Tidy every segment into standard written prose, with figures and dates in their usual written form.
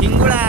हिंगुळा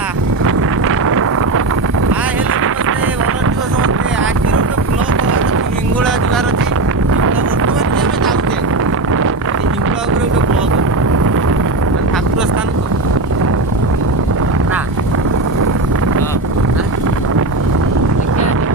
hi hello नमस्ते ଭଲ ଥିବ ସମସ୍ତେ ଆଜିର ଗୋଟେ ବ୍ଲଗ ହବାର ଅଛି ହିଙ୍ଗୁଳା ଯିବାର ଅଛି ତ ବର୍ତ୍ତମାନ ବି ଆମେ ଯାଉଛେ ହିଙ୍ଗୁଳା ଉପରେ ଗୋଟେ ବ୍ଲଗ ମାନେ ଠାକୁର ସ୍ଥାନ ନା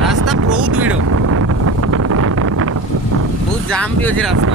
ରାସ୍ତା ବହୁତ ଭିଡ଼ ବହୁତ ଜାମ୍ ବି ଅଛି ରାସ୍ତା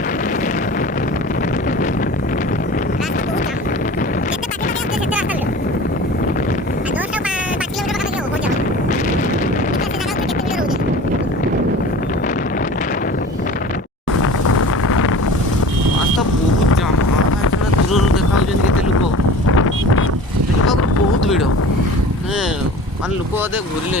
मान लोक अदे घूरले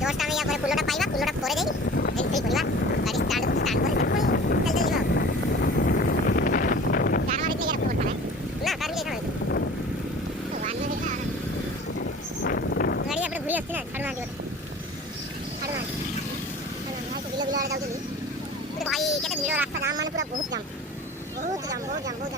जस्ट आम या फुलटा पाइबा फुलटा पर एंट्री करवा गाड़ी स्टार्ट कर पुणी चल चल जाओ चार मारी यार फोन था ना कार ले खड़ा वन में देखा गाड़ी अपने घुरी आछी ना छाड़ मार दियो छाड़ मार भाई तो बिलो बिलो आ जाऊ अरे भाई केते भीड़ रास्ता जाम माने पूरा बहुत जाम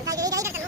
काई गाड़ी चलो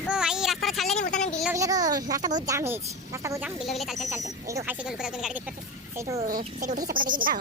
ओ भाई रास्ता छाड़ले नहीं बर्तमान बिलो बिलो तो रास्ता बहुत जाम है रास्ता बहुत जाम बिलो बिलो चल ए जो हाई से लोक गाड़ी देख करते से उठी सेपटे देखि जाओ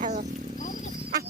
आओ आ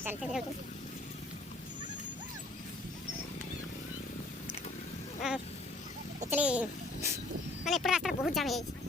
चलते रहते एक्चुअली माने पूरा रास्ता बहुत जाम है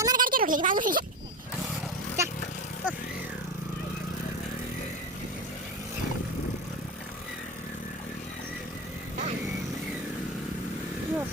एमआर गाड़ी के रोक लेगी भाग मुझे जा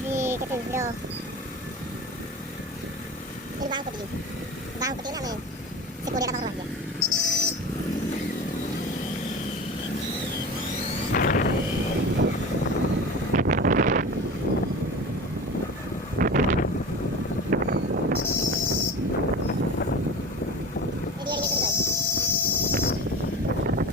ये कितने लो ये बांग कटी ना मैं से कोरिया का बाहर आ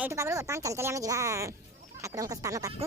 ଏଇଠୁ ପାଖରୁ ବର୍ତ୍ତମାନ ଚାଲି ଚାଲି ଆମେ ଯିବା ଠାକୁରଙ୍କ ସ୍ଥାନ ପାଖକୁ।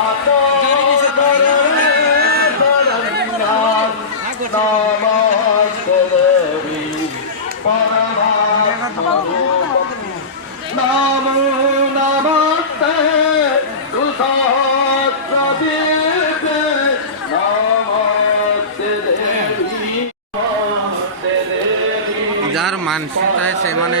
जार मानसिकता है से माने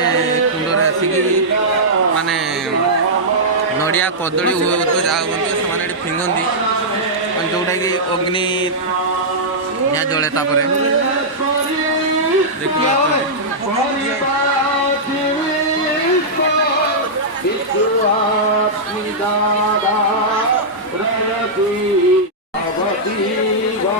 कुंडर आसिक माने नड़िया कदली तो जहाँ से फिंगती जोटा कि अग्नि निया जले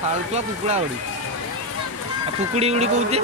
ଖାଉଥିବା କୁକୁଡ଼ା ଗୁଡ଼ି କୁକୁଡ଼ି ଗୁଡ଼ି କହୁଛି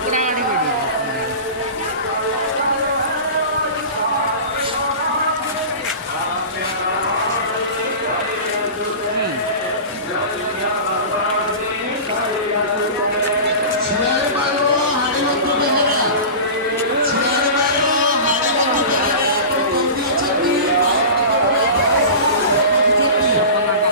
କୁକୁଡ଼ା ଗାଡ଼ି କହୁଛି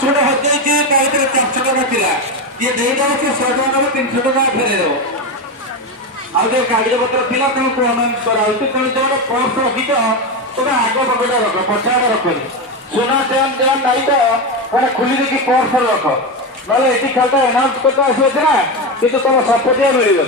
छोटे होते चकचक थिला ये देईदा से 100 टका 300 टका फेरे देव आ जो कागज पत्र थिला तुम पेमेंट कराउती कोन जो पर्स रखित तोरा आगो पकड़ा रख पछाड़ रख सोना चैन चैन नहीं तो माने खुली देखि पर्स रख नले एटी खालता अनाउंस करता आसी ना किंतु तुम सपोर्टिया मिलिबो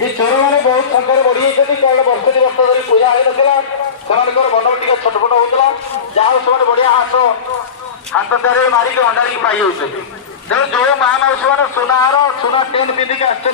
ये चोर मैंने बहुत संख्या बढ़ी कारण वर्ष 2 वर्ष धरी पूजा हो ना बन टे छटपट होता जहाँ सब बढ़िया हाथ तैयारी मारिक अंडारिक पाई तेणु जो माँ मौसी मैंने सुनार सुना टेन पिंधिक आसो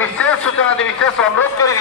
विशेष सूचना दी विशेष अनुरोध करी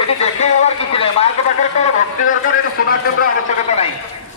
ये देखे हमार किसी ना माँ के पाखे कौन भक्ति दरकार ये सुना टेम्पर आवश्यकता ना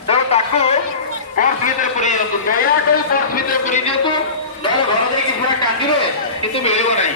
तेणु ताकू पर्स भितर पूरे दिखाँ दयाकोरी पर्स भितर पूरे दिखाँ ना घर जाकि पूरा टांगे कितु मिल ना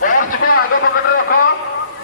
पर्स को आगे पकड़ रख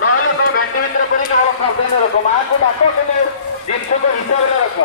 ना तुम भेटी भितर पड़ी भल सावधान रख माँ को डाक कि जिनस को हिसाब से रख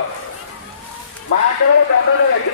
माँ केवल दंड रखी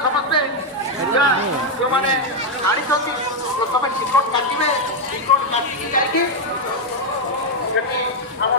समस्ते जो मैंने आनी तुम टिकट काटे टिकट काटिकी जाकि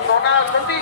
नना आसती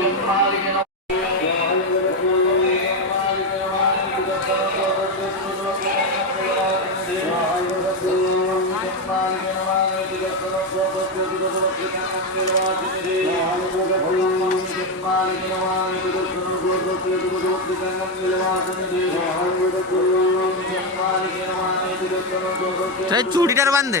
ସେ ଚୁଡ଼ିଟାର ବାନ୍ଧେ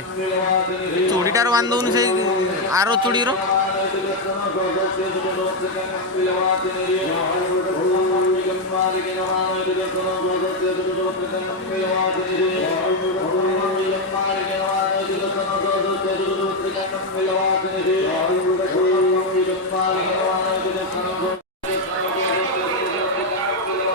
ଚୁଡ଼ିଟାର ବାନ୍ଧ ଦଉନି ସେଇ ଆର ଚୁଡ଼ିର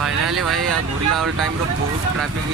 फाइनाली भाई घूरला टाइम बहुत ट्राफिक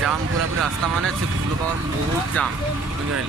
जाम पूरा पूरा रास्ता माने से फुल पावर बहुत जाम बुझे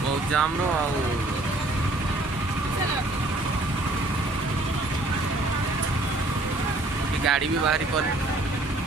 बहुत जाम रो गाड़ी भी बाहरी पर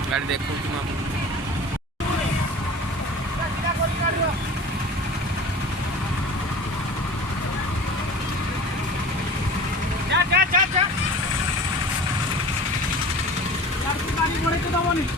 गाड़ी देखो तुम